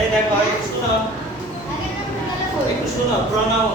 এই দেখো একটু শোনো প্রনাউন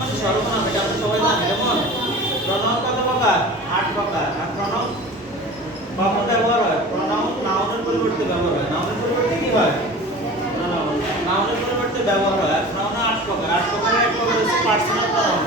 মানে সর্বনাম, এটা আমরা সবাই জানি। যেমন প্রনাউন কত প্রকার? 8 প্রকার। আর প্রনাউন কখন ব্যবহার হয়? প্রনাউন নাউনের পরিবর্তে ব্যবহার হয়। নাউনের পরিবর্তে কি হয়? প্রনাউন। নাউনের পরিবর্তে ব্যবহার হয়। আর প্রনাউন 8 প্রকার। 8 প্রকারের এক প্রকার হচ্ছে পার্সোনাল প্রনাউন,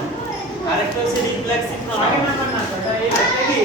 আরেকটা হচ্ছে রিফ্লেক্সিভ প্রনাউন। এটা কি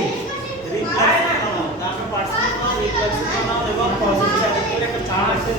রিফ্লেক্সিভ প্রনাউন? তারপর পার্সোনাল প্রনাউন, রিফ্লেক্সিভ প্রনাউন এবং পজিটিভ অ্যাডজেক্টিভের একটা চার্ট আছে।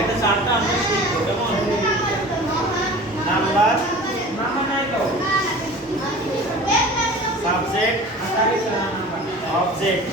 একটা চার্টটা আমরা শিখবো। যেমন number, subject, object,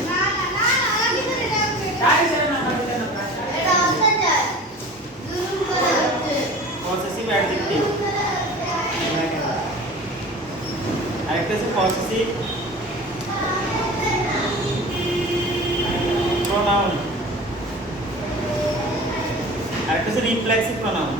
possessive adjective, আরেকটা হচ্ছে পসেসিভ প্রনাউন, আরেকটা হচ্ছে রিফ্লেক্সিভ প্রনাউন।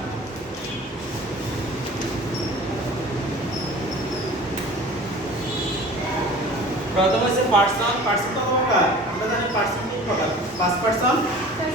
প্রথম হচ্ছে পারসন। পারসন কত প্রকার? আমরা জানি পারসন তিন প্রকার। First person,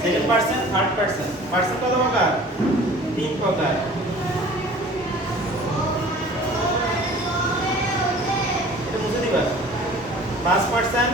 second person, third person. Person কত প্রকার? তিন প্রকার। এটা বুঝে দিবা। ফার্স্ট পারসন,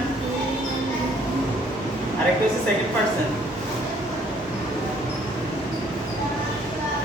আরেকটা হচ্ছে সেকেন্ড পারসন,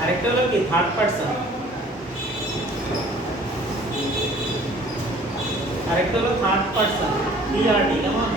আরেকটা হলো কি থার্ড পারসন, আরেকটা হলো থার্ড পারসন, টিআরডি। কেমন?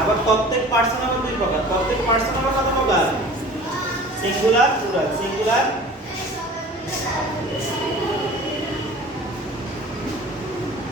আবার প্রত্যেক পারসন আবার দুই প্রকার। প্রত্যেক পারসন আবার কত প্রকার? Singular, plural. সিঙ্গুলার,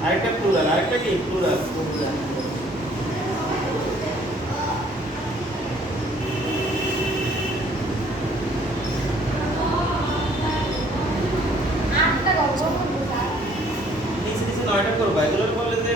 আরেকটা প্লুরাল। আরেকটা কি? প্লুরাল। নয়টা করবা। এগুলোর বলে যে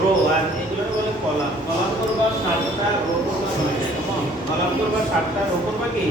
রো, আর এগুলোর বলে কলাম। কলাম করবা 7টা, রো করবা 9টা। কেমন? কলাম করবা 7টা, রো করবা কি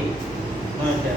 9টা।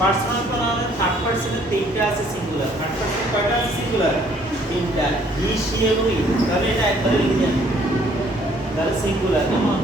পার্সোনাল প্রনাউনের থার্ড পারসনে 3টা আছে সিঙ্গুলার। থার্ড পারসনে কয়টা আছে সিঙ্গুলার? 3টা। হি, শি এবং ইট। তাহলে এটা একবারে লিখে দেন। তাহলে সিঙ্গুলার। কেমন?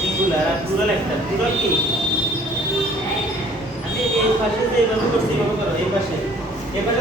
সিঙ্গুলার। আর প্লুরাল একটা। প্লুরাল কি? আমি এই পাশে যে এইভাবে করছি এইভাবে করো। এই পাশে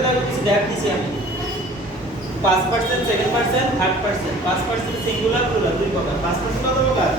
দেখো কিছু গ্যাপ দিছি আমি। First person, second person, third person. First person singular, plural দুই প্রকার। ফার্স্ট পারসন কত প্রকার?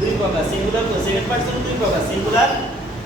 দুই প্রকার। সিঙ্গুলার, সেকেন্ড পারসন দুই প্রকার। সিঙ্গুলার,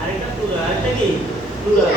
আরেকটা প্লুরাল। আরেকটা কি? প্লুরাল।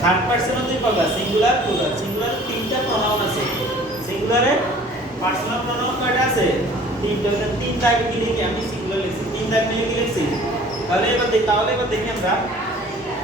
থার্ড পারসন দুই প্রকার। Singular, plural. সিঙ্গুলার 3টা প্রনাউন আছে। সিঙ্গুলারে পার্সোনাল প্রনাউন কয়টা আছে? 3টা। 3 দাগ কি লিখি? আমি সিঙ্গুলার লিখছি। 3 দাগ নিয়ে কি লিখছি? তাহলে এবার দেখি আমরা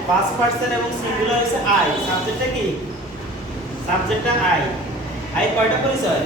ফার্স্ট পারসন এবং সিঙ্গুলার হইছে আই। সাবজেক্টটা কি? সাবজেক্টটা আই। আই কয়টা পরিচয়?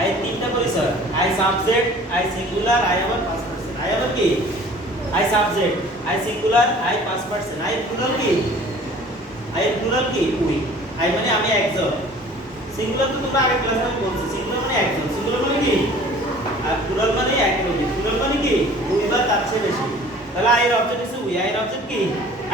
আই 3টা পরিচয়। I subject, I singular, I আবার ফার্স্ট পারসন। আই আবার কি? I subject, I singular, I first person. I plural কি? আই প্লুরাল কি? উই। আই মানে আমি একজন। সিঙ্গুলার তো তোমরা আগে ক্লাসে আমি বলছি। সিঙ্গুলার মানে একজন। সিঙ্গুলার মানে কি? আর প্লুরাল মানে একজন। প্লুরাল মানে কি? দুই বা তার চেয়ে বেশি। তাহলে আই এর অবজেক্ট হচ্ছে উই। আই এর অবজেক্ট কি?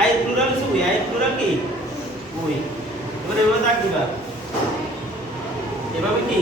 আই এর প্লুরাল হচ্ছে উই। আই এর প্লুরাল কি? উই। এবারে এভাবে দাগ দিবা। এভাবে কি?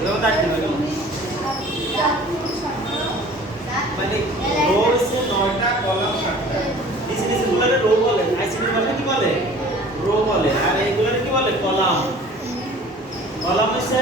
এভাবে দাগ দিবা। কেমন? মানে রো হচ্ছে 9টা, কলাম 7টা। ডিসিডিসি গুলোরে রো বলে, আইসিডি গুলোরে কি বলে? রো বলে। আর এইগুলোরে কি বলে? কলাম। কলাম হচ্ছে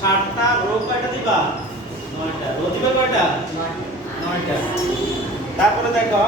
7টা, রো কয়টা দিবা? 9টা। রো দিবা কয়টা? 9টা। তারপরে দেখো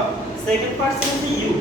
সেকেন্ড পারসন হচ্ছে ইউ।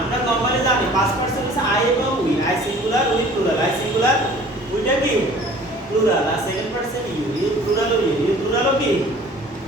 আমরা নরমালি জানি ফার্স্ট পারসন হচ্ছে আই এবং we. I singular, we plural. I singular, উইটা কি? প্লুরাল। আর second person you. You plural ও ইউ। ইউ প্লুরাল ও কি?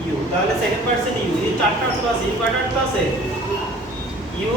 ইউ। তাহলে সেকেন্ড পারসন ইউ। ইউ 4টা অর্থ আছে। ইউ কয়টা অর্থ আছে? ইউ,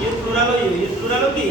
ইউ প্লুরাল ও ইউ। ইউ প্লুরাল ও কি?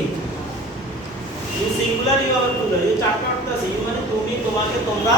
ইউ সিঙ্গুলার, ইউ আবার প্লুরাল। ইউ 4টা অর্থ আছে। ইউ মানে তুমি, তোমাকে, তোমরা,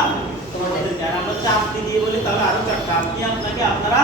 তোমাদের। আর আমরা যদি আপনি দিয়ে বলি তাহলে আরো 4টা। আপনি, আপনাকে, আপনারা,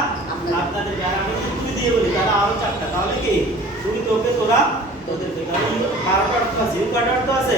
আপনাদের। আর আমরা যদি তুমি দিয়ে বলি তাহলে আরো 4টা। তাহলে কি? তুই, তোকে, তোরা, তোদেরকে। তাহলে ইউ 12টা অর্থ আছে। ইউ কয়টা অর্থ আছে?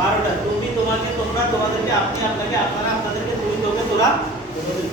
12টা। তুমি, তোমাকে, তোমরা, তোমাদেরকে, আপনি, আপনাকে, আপনারা, আপনাদেরকে, তুই, তোকে, তোরা, তোদেরকে।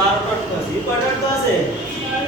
12টা অর্থ আছে। ইউ কয়টা অর্থ আছে?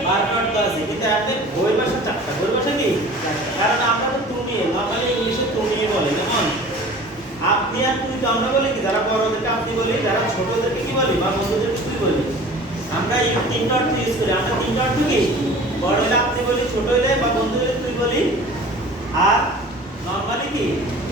12টা অর্থ আছে। কিন্তু আপনি বই ভাষা 4টা। বই ভাষা কি? 4টা। কারণ আমরা তো তুমি নরমালি ইংলিশে তুমি বলে, যেমন আপনি আর তুই তো আমরা বলি কি, যারা বড়দেরকে আপনি বলি, যারা ছোটদেরকে কি বলি বা বন্ধুদেরকে তুই বলি। আমরা এই তিনটা অর্থ ইউজ করি। আমরা তিনটা অর্থ কি? বড় হলে আপনি বলি, ছোট হলে বা বন্ধু হলে তুই বলি, আর নরমালি কি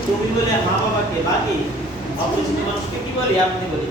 তুমি বলে মা বাবাকে বা কি অপরিচিত মানুষকে কি বলি? আপনি বলি।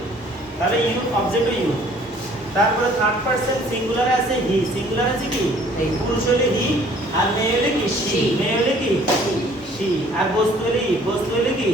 তাহলে ইউ অবজেক্ট ইউ। তারপরে থার্ড পারসন সিঙ্গুলারে আছে হি। সিঙ্গুলার আছে কি? পুরুষ হলে হি, আর মেয়ে হলে কি? শি। মেয়ে হলে কি? শি। আর বস্তু হলে ই। বস্তু হলে কি?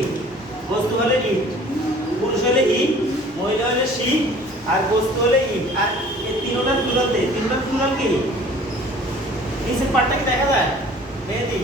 বস্তু হলে ইট। পুরুষ হলে ই, মহিলা হলে শি, আর বস্তু হলে ইট। আর এই তিনটার প্লুরাল কি? নিচের পার্টটা কি দেখা যায়? মেহেদি,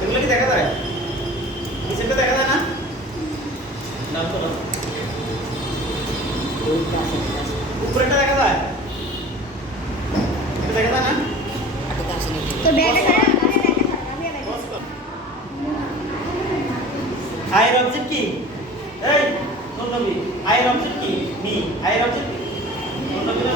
এগুলো কি দেখা যায়? নিচেরটা দেখা যায় না? নাম তো উপরেটা দেখা যায়? এটা দেখা যায় না? তো ব্যাটা করে আমি আয়ের অবজেক্ট কি? এই নবী, আয়ের অবজেক্ট কি? মি। আয়ের অবজেক্ট নবী না?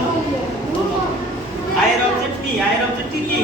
আয়ের অবজেক্ট মি। আয়ের অবজেক্ট কি?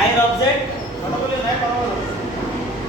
আয়ের অবজেক্ট কথা বলে না, কথা বলো।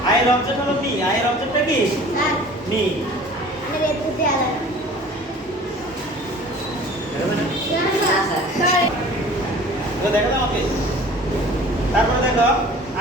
আয়ের অবজেক্ট হলো মি। আয়ের অবজেক্টটা কি? Sir me. আমি রেখে আলাদা তো দেখো না আমাকে। তারপরে দেখো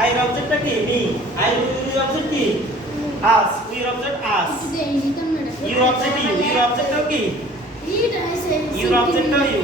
আয়ের অবজেক্টটা কি? মি। আয়ের অবজেক্ট কি? আস। উইর অবজেক্ট আস। ইউর অবজেক্ট ইউ। ইউর অবজেক্টটাও কি? ইউর অবজেক্টটাও ইউ।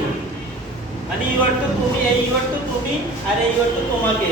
মানে ইউ অর্থ তুমি, এই ইউ অর্থ তুমি, আর এই ইউ অর্থ তোমাকে,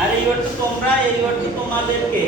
আর এই অর্থ তোমরা, এই অর্থ তোমাদেরকে।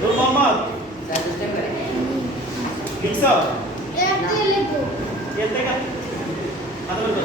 রুল মোহাম্মদ লিখছো? এর থেকে কথা বলবো।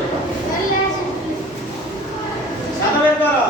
কথা বের করো।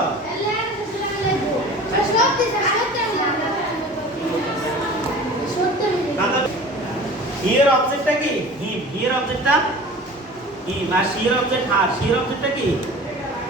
হিয়ার অবজেক্টটা কি? হিম। Here অবজেক্টটা him, R shear object her. শিয়ার অবজেক্টটা কি?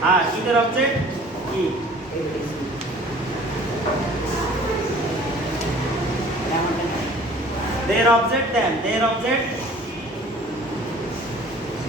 হার। ইদের অবজেক্ট কি? their object them. their object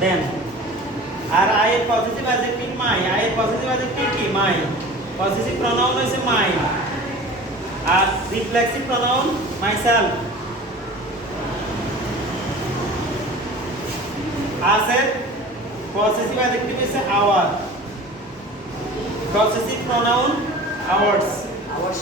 them. আর আয়ের পজিটিভ অ্যাডজেক্টিভ মাই। আয়ের পজিটিভ অ্যাডজেক্টিভ কি? মাই। পজিটিভ প্রনাউন হইছে মাই, আর রিফ্লেক্সিভ প্রনাউন মাইসেলফ। আসের পজিটিভ অ্যাডজেক্টিভ হইছে our. Positive pronoun ours. Hours.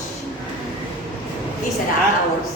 These are hours.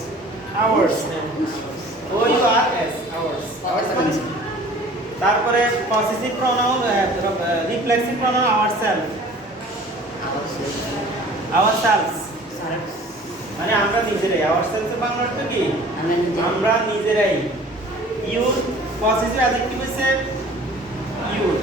Ours. O U R S ours. তারপরে positive pronoun reflexive pronoun ourself. Ourselves মানে আমরা নিজেরাই। আওয়ারসেলফস এর বাংলা অর্থ কি? আমরা নিজেরাই। ইউর পজিটিভ অ্যাডজেক্টিভ হইছে ইউর,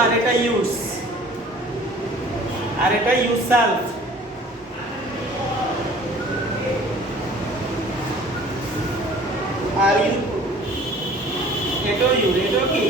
আর এটা ইউরস, আর এটা ইউরসেলফ। আর ইউ এটাও ইউর। এটাও কি?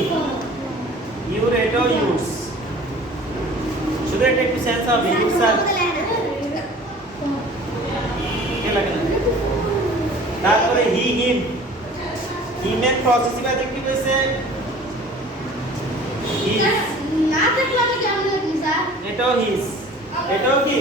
ইউর। এটাও ইউরস। শুধু এটা একটু সেন্স হবে ইউরসেলফ। কে লাগে না? তারপরে হি হিম। হিমের পজিটিভ অ্যাডজেক্টিভ হইছে হিজ। না দেখলে আমি কেমন লাগি স্যার? এটাও হিজ। এটাও কি?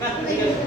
না ঠিক আছে।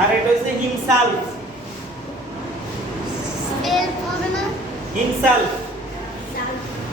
আর এটা হইছে হিমসেলফ। এর হবে না হিমসেলফ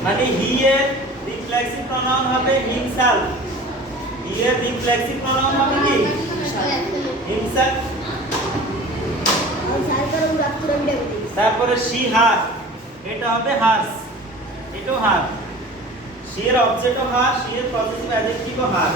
মানে হি এর রিফ্লেক্সিভ প্রনাউন হবে হিমসেলফ। হি এর রিফ্লেক্সিভ প্রনাউন হবে কি? হিমসেলফ। তারপরে শি হার। এটা হবে হার্স। এটাও হার। শি এর অবজেক্টও হার, শি এর পজিটিভ অ্যাডজেক্টিভও হার,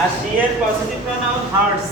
আর শি এর পজিটিভ প্রনাউন হার্স।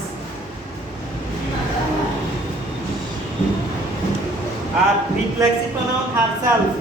আর রিফ্লেক্সিভ প্রনাউন হারসেলফ।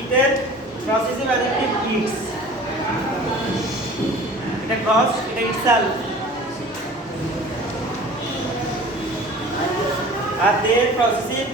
ইটের পজিটিভ অ্যাডজেক্টিভ ইটস। এটা ক্রস, এটা ইটসেলফ। আর their possessive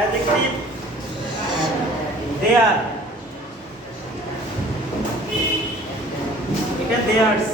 adjective they are. এটা theirs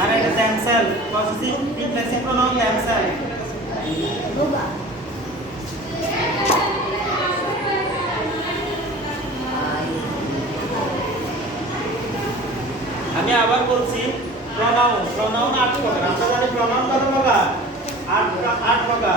আর এটা themselves possessive reflexive pronoun themselves होगा আমি আবার বলছি প্রোনাউন প্রোনাউন 8 প্রকার আমরা জানি প্রোনাউন কত প্রকার 8 প্রকার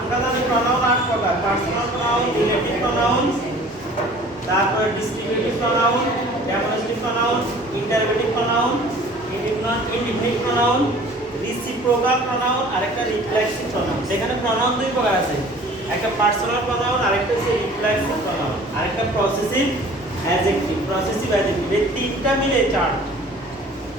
আমরা জানি প্রোনাউন 8 প্রকার পার্সোনাল প্রোনাউন রিলেটিভ প্রোনাউন তারপর distributive pronoun demonstrative pronoun interrogative pronoun indefinite pronoun reciprocal pronoun আর একটা রিফ্লেক্সিভ প্রোনাউন এখানে প্রোনাউন দুই প্রকার আছে একটা পার্সোনাল প্রোনাউন আর একটা হচ্ছে রিফ্লেক্সিভ প্রোনাউন আর একটা পসেসিভ অ্যাডজেক্টিভ এই তিনটা মিলে চার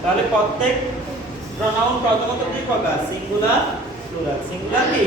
তাহলে প্রত্যেক প্রোনাউন প্রথমত দুই প্রকার সিঙ্গুলার প্লুরাল সিঙ্গুলার কি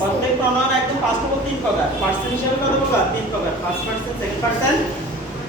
প্রত্যেক প্রোনাউন একদম ফার্স্ট অফ তিন প্রকার পার্সন হিসেবে কত প্রকার তিন প্রকার first person second person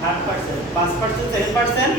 third person first person second person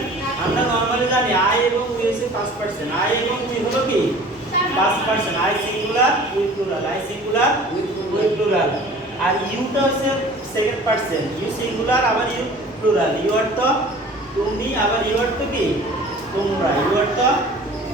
আমরা নরমালি জানি আই এবং উই হচ্ছে ফার্স্ট পারসন আই এবং উই হলো কি first person I singular we plural I singular we plural আর ইউটা হচ্ছে সেকেন্ড পারসন ইউ সিঙ্গুলার আবার ইউ প্লুরাল ইউ অর্থ তুমি আবার ইউ অর্থ কি তোমরা ইউ অর্থ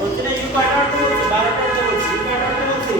হচ্ছে না ইউ কয়টা অর্থ বলছি 12টা অর্থ বলছি ইউ কয়টা অর্থ বলছি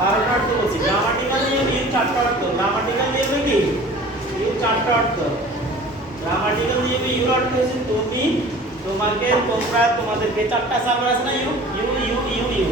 12টা অর্থ বলছি গ্রামাটিক্যাল নিয়ম ইউ 4টা অর্থ গ্রামাটিক্যাল নিয়ম কি ইউ 4টা অর্থ গ্রামাটিক্যাল নিয়মে ইউ অর্থ হচ্ছে তুমি তোমাকে তোমরা তোমাদেরকে 4টা সার্ভার আছে না you you you you you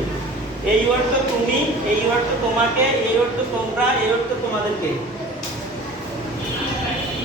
এই অর্থ তুমি এই অর্থ তোমাকে এই অর্থ তোমরা এই অর্থ তোমাদেরকে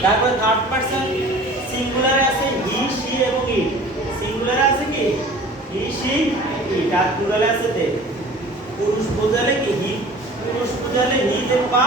তারপর থার্ড পারসন সিঙ্গুলারে আছে হি সি এবং ইট সিঙ্গুলারে আছে কি হি সি ইট আর প্লুরালে আছে দে পুরুষ বোঝালে কি হি পুরুষ বোঝালে হি দেখবা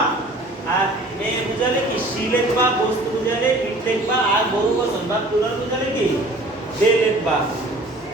আর মেয়ে বোঝালে কি সি লিখবা বস্তু বোঝালে ইট লিখবা আর বহুবচন বা প্লুরাল বোঝালে কি দে লিখবা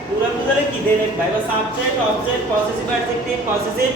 প্লুরাল বোঝালে কি দে লিখবা এবার subject object possessive adjective possessive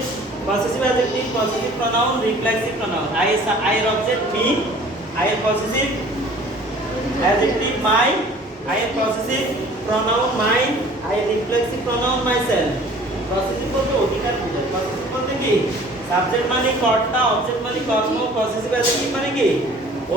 adjective possessive pronoun reflexive pronoun I এর object me I am possessive adjective my I am possessive pronoun mine I am reflexive pronoun myself possessive বলতে অধিকার বোঝায় possessive বলতে কি সাবজেক্ট মানে কর্তা object মানে কর্ম possessive adjective মানে কি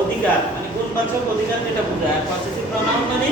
অধিকার মানে গুণবাচক অধিকার যেটা বোঝায় আর possessive pronoun মানে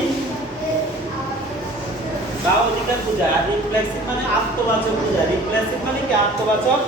বা অধিকার বোঝায় আর reflexive মানে আত্মবাচক বোঝায় reflexive মানে কি আত্মবাচক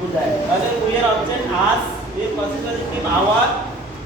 বোঝায় তাহলে we are object us we are possessive adjective our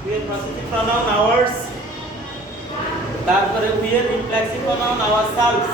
we are possessive pronoun ours তারপরে we are reflexive pronoun ourselves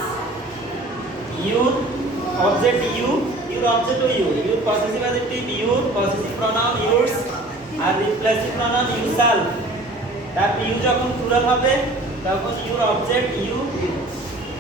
you object you your object you your possessive adjective your possessive pronoun yours আর reflexive pronoun yourself তারপর you যখন plural হবে তখন your object you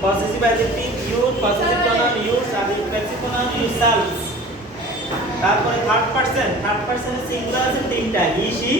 possessive adjective your possessive pronoun yours আর reflexive pronoun yourselves তারপরে third পারসনের singular আছে তিনটা হি সি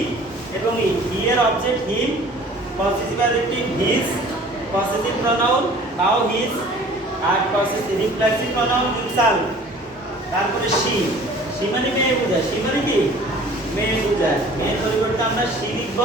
এবং হি এর object him possessive adjective his possessive pronoun নাও হিজ আর পসেসিভ রিফ্লেক্সিভ প্রোনাউন হিমসেলফ তারপরে শি মানে মেয়ে বোঝায় শি মানে কি মেয়ে বোঝায় মেয়ের পরিবর্তে আমরা শি লিখব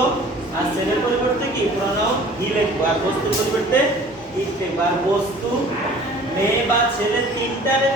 আর ছেলের পরিবর্তে কি প্রোনাউন হি লিখব আর বস্তুর পরিবর্তে ইট লিখব আর বস্তু মেয়ে বা ছেলে তিনটারে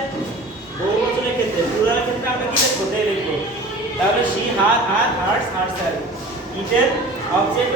বহুবচনের ক্ষেত্রে প্লুরালের ক্ষেত্রে আমরা কি লিখব দে লিখব তাহলে শি হার হার্স হারসেলফ ইটের অবজেক্ট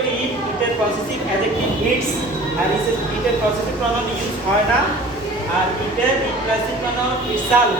ইটের পসেসিভ অ্যাডজেক্টিভ ইটস আর ইটের পসেসিভ প্রোনাউন ইউজ হয় না আর ইটের রিফ্লেক্সিভ প্রোনাউন ইটসেলফ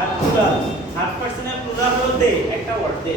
আর প্লুরাল থার্ড পারসনের প্লুরাল হলো দে একটা ওয়ার্ড দে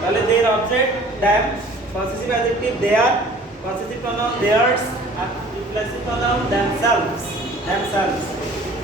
তাহলে দেয়ার অবজেক্ট them পসেসিভ অ্যাডজেক্টিভ দেয়ার পসেসিভ প্রোনাউন theirs আর রিফ্লেক্সিভ প্রোনাউন themselves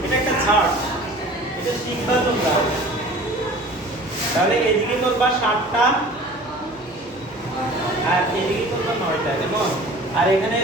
এটা একটা চার্ট এটা শিখবা তোমরা তাহলে এদিকে করবা 7টা আর এদিকে করবা 9টা যেমন আর এখানে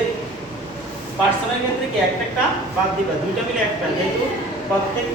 পার্সনের ক্ষেত্রে কি একটা বাদ দিবা দুইটা মিলে একটা যেহেতু প্রত্যেক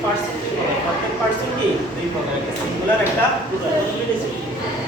পার্সন কি দুই প্রকার একটা সিঙ্গুলার একটা প্লুরাল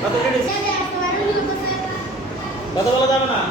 কত লিখেছি কত বলা যাবে না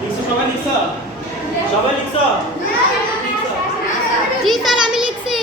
লিখছো সবাই লিখছো জি স্যার আমি লিখছি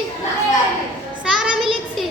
স্যার আমি লিখছি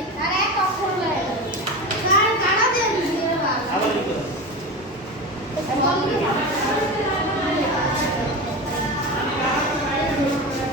আবার লিখো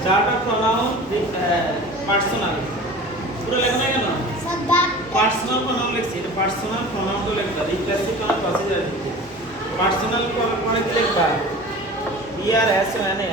চারটা প্রোনাউন পার্সোনাল পুরো লেখা না কেন সদা পার্সোনাল প্রোনাউন লিখছি এটা পার্সোনাল প্রোনাউন তো লেখা রিফ্লেক্সিভ প্রোনাউন পসেসিভ পার্সোনাল পরে কি লিখবা PRS মানে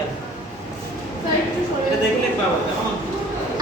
এটা দেখে লিখবা কেমন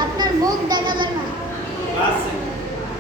আপনার মুখ দেখা যায় না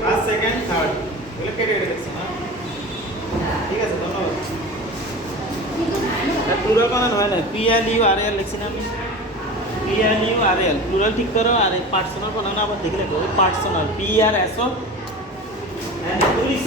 ফার্স্ট সেকেন্ড থার্ড এগুলো কেটে কেটে দেখছি না ঠিক আছে ধন্যবাদ প্লুরাল বানান হয় না PLURAL লিখছি না আমি PLURAL প্লুরাল ঠিক করো আর পার্সোনাল বানানো আবার দেখে লিখো personal PRSO and police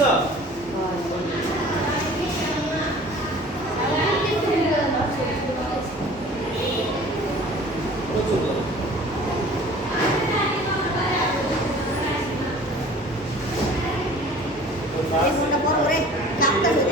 Una por re. Capta de.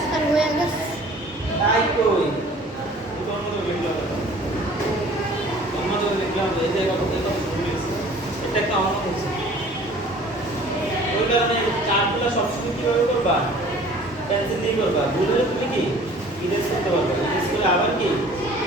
Sir হয়ে গেছে তাই কই তোমার মতো লিখলাম তোমার মতো লিখলাম এই যে কথা ভুল হয়েছে এটা একটা অন্য হচ্ছে ওই কারণে চার্টগুলো সবসময় কিভাবে করবা পেন্সিল দিয়ে করবা ভুল হলে তুমি কি ইরেজ করতে পারবে ইরেজ করে আবার কি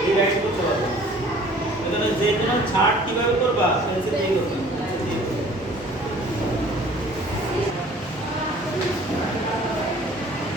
রিরাইট করতে পারবে এখানে যে কোনো চার্ট কিভাবে